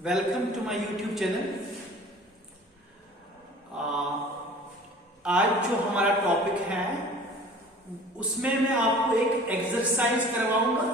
Welcome to my YouTube channel. आज जो हमारा टॉपिक है उसमें मैं आपको एक एक्सरसाइज करवाऊंगा।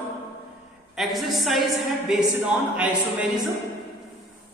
एक्सरसाइज है बेस्ड ऑन आइसोमेरिज्म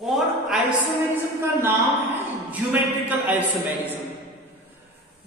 और आइसोमेरिज्म का नाम है ज्योमेट्रिकल आइसोमेरिज्म।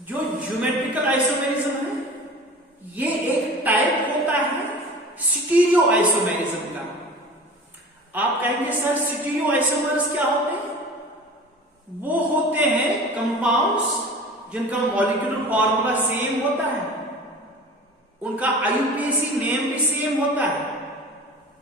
जो ज्योमेट्रिकल आइसोमेरिज्म है ये एक टाइप होता है स्टीरियो आइसोमेरिज्म का। आप कहेंगे सर स्टीरियो आइसोमर्स क्या होते हैं? वो होते हैं कंपाउंड्स जिनका मॉलिक्यूलर फॉर्मूला सेम होता है, उनका आईयूपीएसी नेम भी सेम होता है,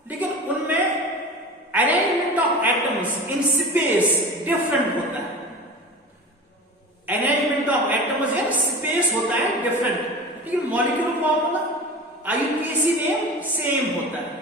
लेकिन उनमें arrangement of atoms in space different होता है। Arrangement of atoms in space होता है डिफरेंट, लेकिन molecular formula IUPAC name same होता है।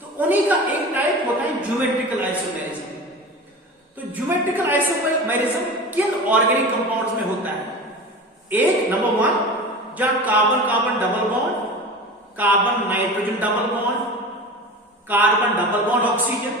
तो उन्हीं का एक टाइप होता है ज्योमेट्रिकल आइसोमेरिज्म। तो ज्योमेट्रिकल आइसोमेरिज्म किन ऑर्गेनिक कंपाउंड्स में होता है? एक नंबर 1 जहां carbon carbon double bond, carbon nitrogen double bond, carbon double bond oxygen.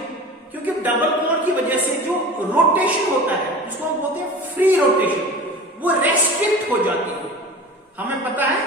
क्योंकि डबल बॉन्ड की वजह से जो रोटेशन होता है उसको हम बोलते हैं फ्री रोटेशन, वो रेस्ट्रिक्ट हो जाती है। हमें पता है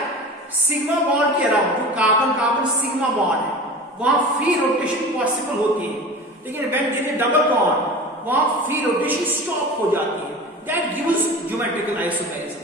सिग्मा बॉन्ड के अराउंड जो कार्बन कार्बन सिग्मा बॉन्ड है वहां फ्री रोटेशन पॉसिबल होती है, लेकिन when there is double bond वहां फ्री रोटेशन स्टॉप हो जाती है। That gives geometrical isomerism.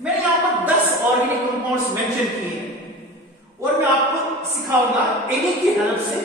मैंने यहां पर 10 ऑर्गेनिक कंपाउंड्स मेंशन किए हैं और मैं आपको सिखाऊंगा इन्हीं की हेल्प से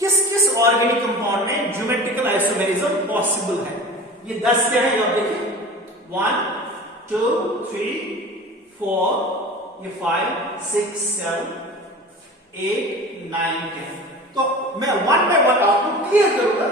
किस किस ऑर्गेनिक कंपाउंड में ज्योमेट्रिकल आइसोमेरिज्म पॉसिबल है। ये 10 क्या है आप देखिए, 1 2 3 4 ये 5 6 7 8 9 10। तो मैं वन बाय वन आपको क्लियर करूंगा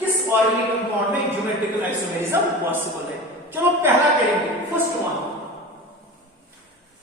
किस ऑर्गेनिक कंपाउंड में ज्योमेट्रिकल आइसोमेरिज्म पॉसिबल है। चलो पहला करेंगे, फर्स्ट वन।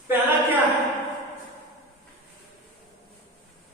पहला क्या है?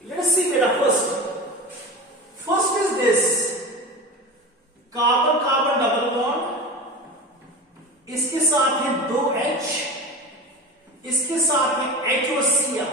लेट्स सी मेरा first is this carbon carbon double bond, इसके साथ है 2H, इसके साथ है HOCl।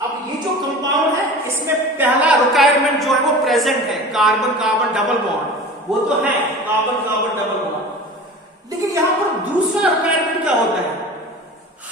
अब ये जो कंपाउंड है इसमें पहला रिक्वायरमेंट जो है वो प्रेजेंट है, कार्बन कार्बन डबल बॉन्ड, वो तो है कार्बन कार्बन डबल बॉन्ड। लेकिन यहां पर दूसरा रिक्वायरमेंट क्या होता है?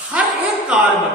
हर एक carbon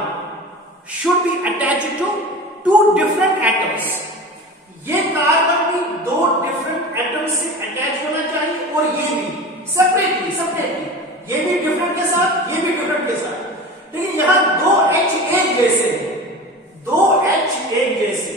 should be attached to 2 different atoms. ये कार्बन भी 2 डिफरेंट एटम्स से अटैच होना चाहिए और ये भी सेपरेटली ये भी डिफरेंट के साथ, ये भी डिफरेंट के साथ। लेकिन यहां 2H एक जैसे हैं, 2H एक जैसे,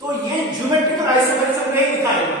तो ये ज्योमेट्रिकल आइसोमेरिज्म नहीं दिखाएगा।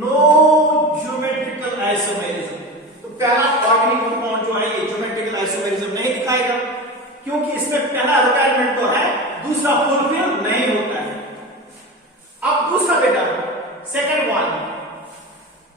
No geometrical isomerism. तो पहला ऑर्गेनिक कंपाउंड जो है ये ज्योमेट्रिकल आइसोमेरिज्म नहीं दिखाएगा, क्योंकि इसमें पहला रिक्वायरमेंट तो है, दूसरा फुलफिल नहीं होता है। अब दूसरा बेटा सेकंड वन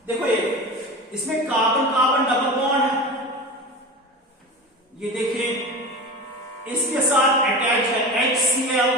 देखो, ये इसमें कार्बन कार्बन डबल बॉन्ड है, ये देखिए इसके साथ अटैच है HCl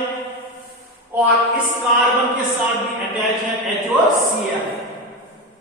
और इस कार्बन के साथ भी अटैच है HOCl।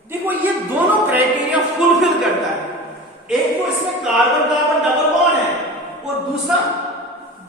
देखो ये दोनों क्राइटेरिया फुलफिल करता है। एक तो इसमें कार्बन कार्बन डबल बॉन्ड है और दूसरा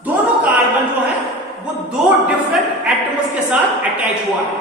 दोनों कार्बन जो है वो 2 डिफरेंट एटम्स के साथ अटैच हुआ है।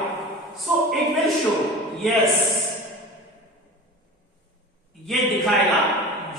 So it will show yes, ये दिखाएगा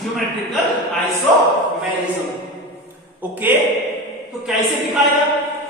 ज्योमेट्रिकल आइसोमेरिज्म। ओके, तो कैसे दिखाएगा?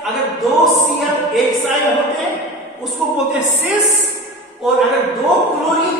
अगर 2 Cl एक साइड होते हैं उसको बोलते हैं सिस, और अगर 2 क्लोरीन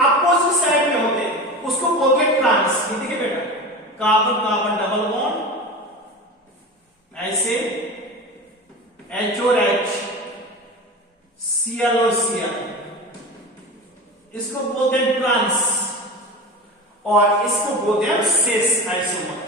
अपोजिट साइड में होते हैं उसको बोलते हैं ट्रांस। ये देखिए बेटा, कार्बन कार्बन डबल बॉन्ड ऐसे, H और H, Cl और Cl, इसको बोलते हैं ट्रांस और इसको बोलते हैं सिस आइसोमर।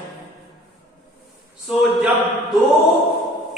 सो जब 2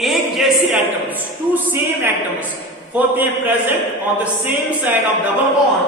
एक जैसे एटम्स, 2 सेम एटम्स होते हैं present on the same side of double bond,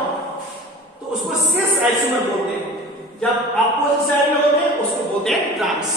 तो उसको सिस आइसोमर बोलते हैं। जब अपोजिट साइड में होते हैं उसको बोलते हैं ट्रांस।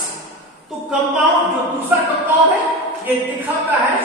तो कंपाउंड जो दूसरा कंपाउंड है ये दिखाता है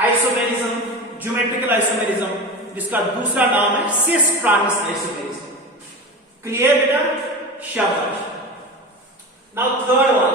आइसोमेरिज्म, ज्योमेट्रिकल आइसोमेरिज्म, जिसका दूसरा नाम है सिस ट्रांस आइसोमेरिज्म। क्लियर बेटा? शाबाश। नाउ थर्ड वन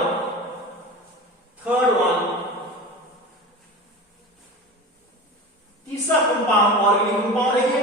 तीसरा कंपाउंड ऑर्गेनिक कंपाउंड है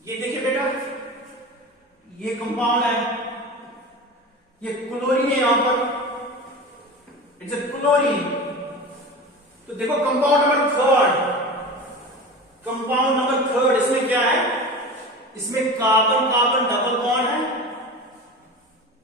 ये देखिए बेटा, ये कंपाउंड है, ये क्लोरीन है यहां पर, इट्स अ क्लोरीन। तो देखो कंपाउंड नंबर थर्ड, इसमें क्या है, इसमें कार्बन कार्बन डबल बॉन्ड है।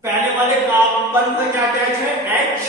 पहले वाले कार्बन का क्या अटैच है, H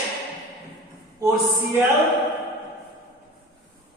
और Cl,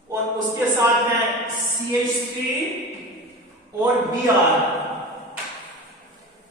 और उसके साथ है CH3 और Br।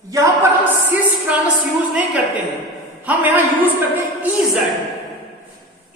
यहां पर हम सिस ट्रांस यूज नहीं करते हैं, हम यहां यूज करते हैं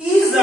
EZ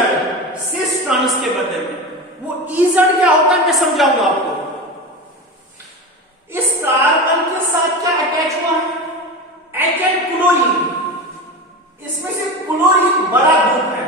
सिस ट्रांस के बदले में। वो EZ क्या होता है मैं समझाऊंगा आपको। इस कार्बन के साथ क्या अटैच हुआ है, H एंड क्लोरीन। इसमें से क्लोरीन बड़ा ग्रुप है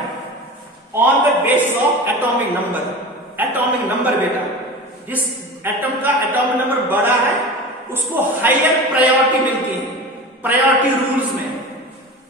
on the basis of atomic number बेटा, जिस एटम का एटॉमिक नंबर बड़ा है उसको हायर प्रायोरिटी मिलती है प्रायोरिटी रूल्स में।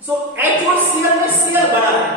सो H और Cl में Cl बड़ा है।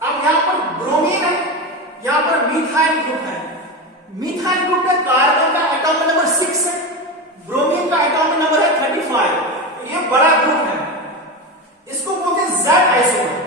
अब यहां पर ब्रोमीन है, यहां पर मिथाइल ग्रुप है। मिथाइल ग्रुप में कार्बन का एटॉमिक नंबर 6 है, ब्रोमीन का एटॉमिक नंबर है 35। तो ये बड़ा ग्रुप है, इसको बोलते हैं Z isomer.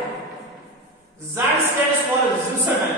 Z stands for zusammen,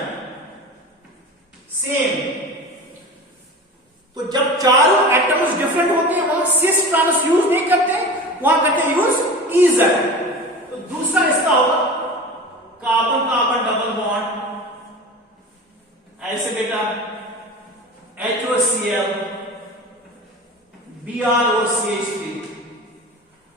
same. तो जब चारों एटम्स डिफरेंट होते हैं वहां सिस ट्रांस यूज नहीं करते, वहां करते हैं यूज EZ। तो दूसरा इसका होगा कार्बन कार्बन डबल बॉन्ड, ऐसे बेटा H और Cl, Br और CH3।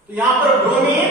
तो यहां पर ब्रोमीन,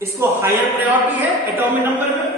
इसको हायर प्रायोरिटी है एटॉमिक नंबर में,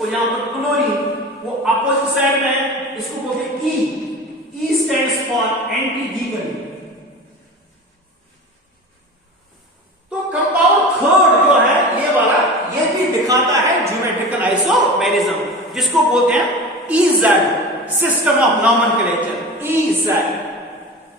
और यहां पर क्लोरीन वो अपोजिट साइड में है, इसको बोलते हैं E stands for anti legal. तो कंपाउंड थर्ड जो है ये वाला, ये भी दिखाता है ज्योमेट्रिकल आइसोमेरिज्म, जिसको बोलते हैं EZ system of nomenclature, EZ।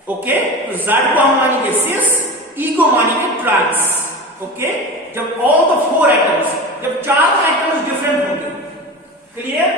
Okay, तो Z को हम मानेंगे सिस, E को मानेंगे ट्रांस। ओके, जब ऑल द 4 एटम्स, जब 4 एटम्स डिफरेंट होंगे। क्लियर?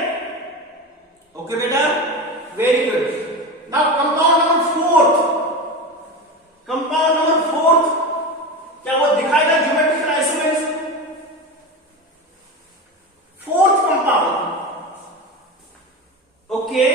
ओके बेटा, very good. Now compound number fourth, क्या वो दिखाएगा geometrical isomerism? Fourth compound, okay,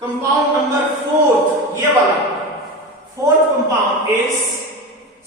compound number fourth, ये वाला fourth compound is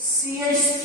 CH3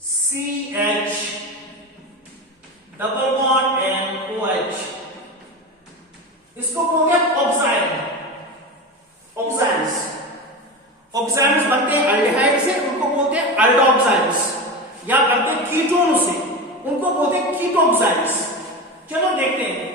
CH double bond N OH। इसको बोलते हैं ऑक्साइड्स बनते हैं अल्डिहाइड से, उनको बोलते हैं अल्डोक्साइड्स, या बनते हैं कीटोन से, उनको बोलते हैं कीटोक्साइड्स। चलो देखते हैं,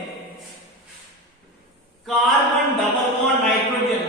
carbon double bond nitrogen,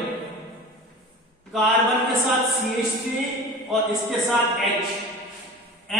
carbon के साथ CH3 और इसके साथ H,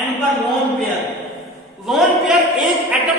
N का लोन पेयर एक एटम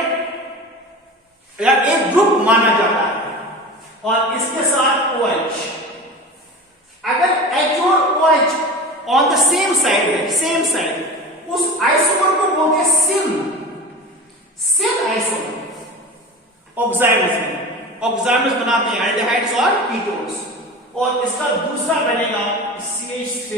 या एक ग्रुप माना जाता है, और इसके साथ OH। अगर H और OH on the same side, उस आइसोमर को बोलते हैं सिन आइसोमर। ऑक्साइड्स बनाते हैं एल्डिहाइड्स और कीटोन्स, और इसका दूसरा बनेगा CH3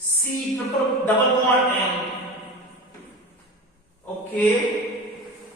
C double bond N। Okay,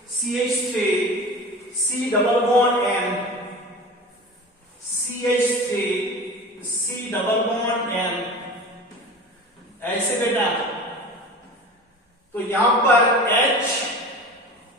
CH3 C double bond N, CH3 C double bond N, ऐसे बेटा। तो यहां पर H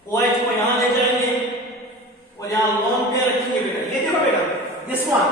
OH को यहां ले जाएंगे और यहां लोन पेयर रखेंगे बेटा। ये देखो बेटा, दिस वन,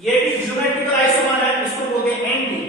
ये भी ज्योमेट्रिकल आइसोमर है, इसको बोलते हैं anti,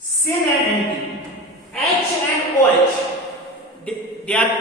syn and anti. H and OH, they are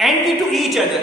anti to each other.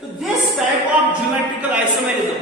So this type of geometrical isomerism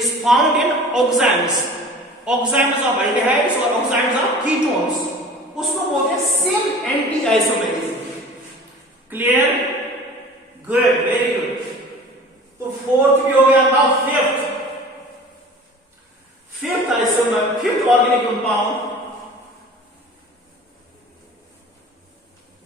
is found in oxides of aldehydes or oxides of ketones, उसको बोलते हैं syn anti isomerism. Clear? Good, very good. तो fourth भी हो गया। Now fifth isomer, fifth organic compound,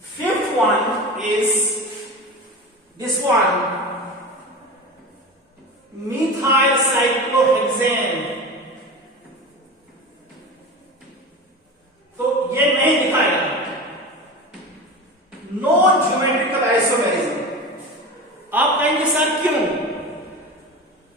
fifth one is this one, methyl cyclohexane, तो ये नहीं दिखाएगा, नो ज्योमेट्रिकल आइसोमेरिज्म। आप कहेंगे सर क्यों?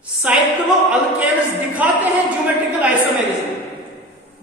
साइक्लो अल्केन्स दिखाते हैं geometrical isomerism,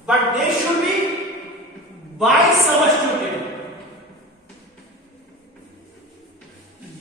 but they should be bi substituted,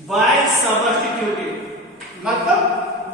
bi substituted मतलब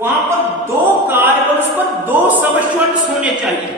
वहां पर दो कार्बन्स पर दो सबस्टिट्यूएंट्स होने चाहिए,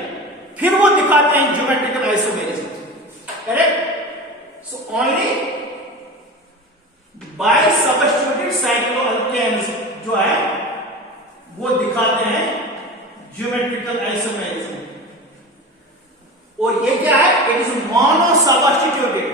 फिर वो दिखाते हैं geometrical isomerism, correct? So only bi substituted cyclo alkanes जो है वो दिखाते हैं ज्योमेट्रिकल आइसोमेरिज्म। और ये क्या है? It is mono substituted,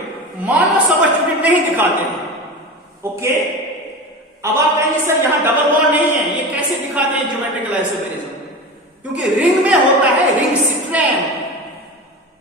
mono substituted नहीं दिखाते हैं। ओके, अब आप कहेंगे सर यहां डबल बॉन्ड नहीं है, ये कैसे दिखाते हैं ज्योमेट्रिकल आइसोमेरिज्म? क्योंकि रिंग में होता है रिंग स्ट्रैंड,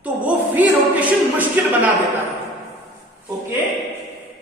तो वो फ्री रोटेशन मुश्किल बना देता है। ओके,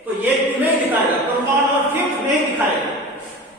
तो ये नहीं दिखाएगा, कंपाउंड और फिफ्थ नहीं दिखाएगा।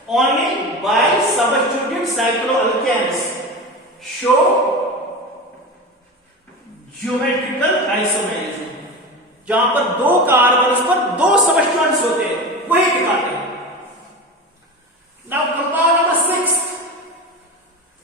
Only bi substituted cycloalkanes show geometrical isomerism, जहां पर दो कार्बन्स पर दो सबस्टिट्यूएंट्स होते हैं वही दिखाते हैं। नाउ कंपाउंड नंबर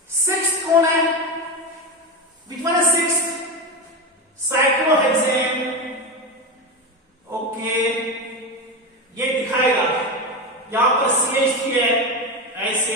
सिक्स्थ कौन है? Which one is sixth? Cyclohexane. Okay, ये दिखाएगा यहां पर CH3 है, ऐसे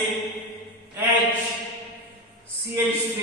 H CH3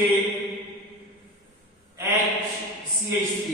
H CH3,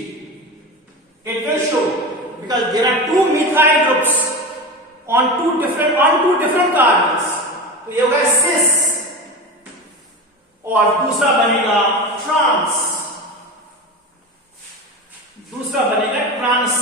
it will show because there are two methyl groups on two different carbons, तो ये होगा cis और दूसरा बनेगा trans, दूसरा बनेगा trans।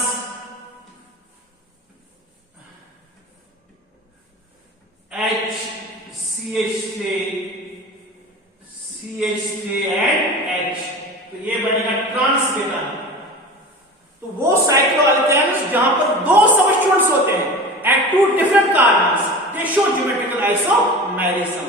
H CH3 and H, तो ये बनेगा ट्रांस बेटा। तो वो साइक्लोअल्केन्स जहां पर दो सबस्टिट्यूएंट्स होते हैं at two different carbons, they show geometrical isomerism.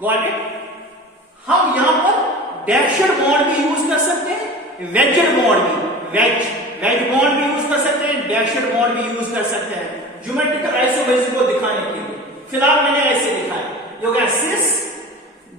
Got it? हम यहां पर डैशड बॉन्ड भी यूज कर सकते हैं, वेजेड बॉन्ड भी, वेज बॉन्ड भी यूज कर सकते हैं, डैशड बॉन्ड भी यूज कर सकते हैं ज्योमेट्रिकल आइसोमेरिज्म को दिखाने के लिए। फिलहाल मैंने ऐसे दिखाया, ये हो गया सिस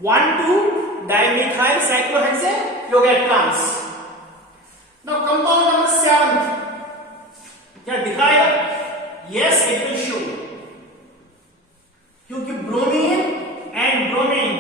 1,2 डाइमिथाइल साइक्लोहेक्सेन, ये हो गया ट्रांस। नाउ कंपाउंड नंबर 7 क्या दिखाएगा? यस, इट विल शो, क्योंकि bromine and bromine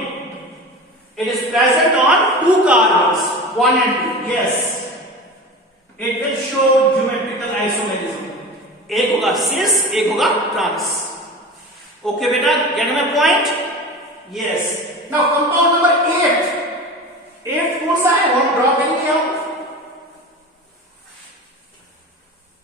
it is present on two carbons 1 and 2। Yes, it will show geometrical isomerism. एक होगा सिस, एक होगा ट्रांस। ओके बेटा, get my point? Yes. Now compound number 8 कौन सा है? हम ड्रॉ करेंगे हम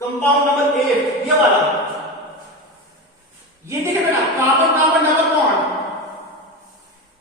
कंपाउंड नंबर 8, ये वाला। ये देखिए बेटा, कार्बन कार्बन डबल बॉन्ड,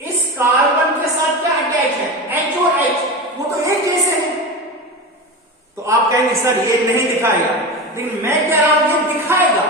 इस कार्बन के साथ क्या अटैच है? H और H, वो तो एक जैसे हैं। तो आप कहेंगे सर ये नहीं दिखाएगा, लेकिन मैं कह रहा हूं ये दिखाएगा।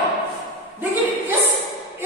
लेकिन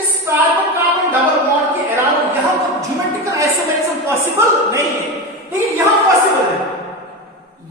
इस कार्बन कार्बन डबल बॉन्ड के अराउंड यहां पर ज्योमेट्रिकल आइसोमेरिज्म पॉसिबल नहीं है, लेकिन यहां पॉसिबल है।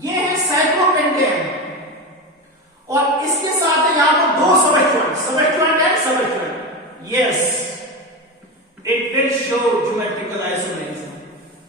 ये है साइक्लोपेंटेन और इसके साथ है यहां पर दो substituent and substituent. Yes, it will show geometrical isomerism,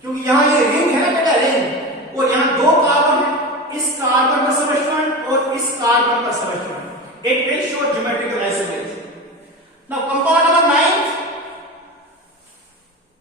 क्योंकि यहां ये रिंग है ना बेटा, रिंग, और यहां दो कार्बन है, इस कार्बन पर सबस्टिट्यूएंट और इस कार्बन पर substituent. It will show geometrical isomerism. Now compound number 9,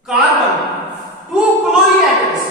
carbon 2 chlorine atoms,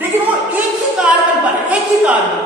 लेकिन वो एक ही कार्बन पर है, एक ही कार्बन,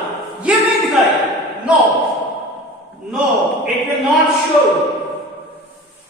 ये नहीं दिखाएगा। No, it will not show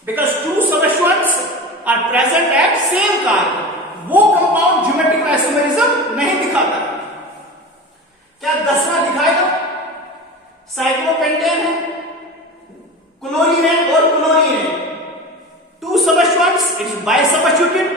because two substituents are present at same carbon. वो कंपाउंड ज्योमेट्रिकल आइसोमेरिज्म नहीं दिखाता। क्या 10वां दिखाएगा? साइक्लोपेंटेन है, क्लोरीन है और क्लोरीन है, two substituents, it's bisubstituted,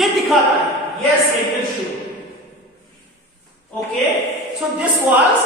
ये दिखाता है। Yes, it will show. Okay, so this was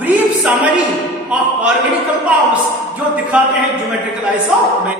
brief summary of organic compounds जो दिखाते हैं ज्योमेट्रिकल आइसोमेरिज्म।